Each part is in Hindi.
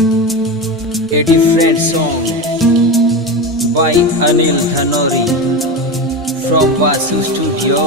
A different song by Anil Dhanori from Vasu Studio.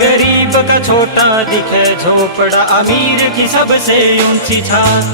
गरीब का छोटा दिखे झोपड़ा, अमीर की सबसे ऊंची छात।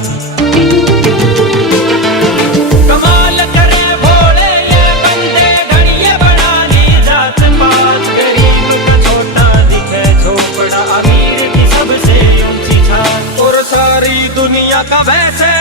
कमाल करे भोले ये बंदे, घड़िये बढ़ानी जात पात। गरीब का छोटा दिखे झोपड़ा, अमीर की सबसे ऊंची छात। और सारी दुनिया का वैसे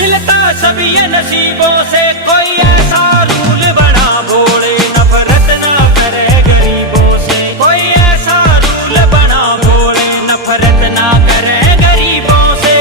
मिलता सभी ये नसीबों से। कोई ऐसा रूल बना भोले, नफरत ना करे गरीबों से। कोई ऐसा रूल बना भोले, नफरत ना करे गरीबों से।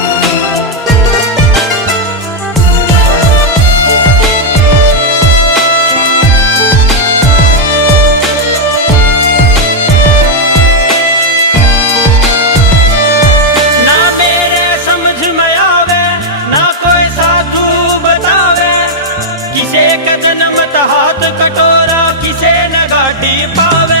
किसे का जन्म हाथ कटोरा, किसे न गाड़ी पावे।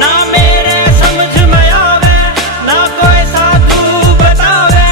ना मेरे समझ में आवे, ना कोई साधु बतावे।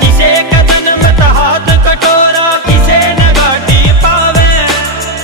किसे का जन्म हाथ कटोरा, किसे न गाड़ी पावे।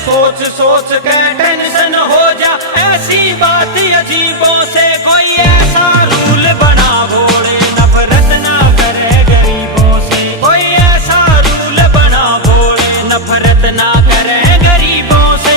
सोच सोच के टेंशन हो जा, ऐसी बात अजीबों से। कोई ऐसा रूल बना भोले, नफरत ना करे गरीबों से। कोई ऐसा रूल बना भोले, नफरत ना करे गरीबों से।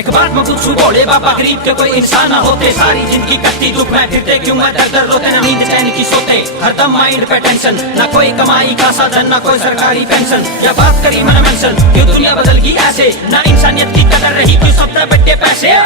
एक बात मैं पूछूं बोले बाबा, गरीब के कोई इंसान ना होते। सारी जिंदगी कटती दुख में फिरते, क्यों मैं दर दर रोते। ना नींद चैन की सोते, हरदम माइंड पे टेंशन। ना कोई कमाई का साधन, ना कोई सरकारी पेंशन। या बात करी मैंने मेंशन, क्यों दुनिया बदल गई ऐसे। ना इंसानियत की कदर रही, क्यों सब बेटे पैसे।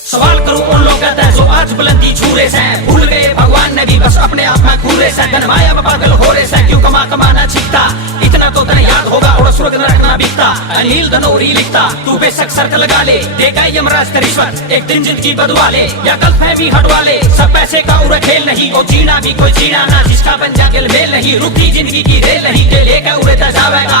सवाल करूं उन लोग कहते हैं जो आज बुलंदी छूरे से। भूल गए भगवान ने भी बस अपने आप में घूरे से। गनमाया में पागल हो रहे से, क्यों कमाना छिपता। इतना तो तने याद होगा, और स्वर्ग न रखना बिकता। अनिल धनोरी लिखता, तू बेशक सर्क लगा ले। देगा यमराज रिश्वत, एक दिन जिंदगी बदवा ले। या गलत फहमी हटवा ले, सब पैसे का उड़ा खेल नहीं। और जीना भी कोई जीना ना, जिसका बन जा दिल मेल नहीं। रुकती जिंदगी की रेल नहीं, के लेकर उड़ता जाएगा।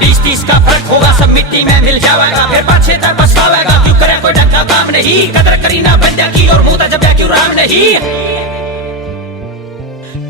20-30 का फर्क होगा, सब मिट्टी में मिल जाएगा। फिर पाछे तक पछतावेगा, क्यों करे कोई ढंग का काम नहीं। कदर करी ना बंदा की, और मुंह जब क्यों राम नहीं।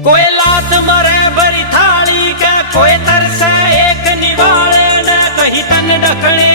कोई लात मरे बड़ी थाली के, कोई तरसे एक निवाले न। कहीं तन ढकने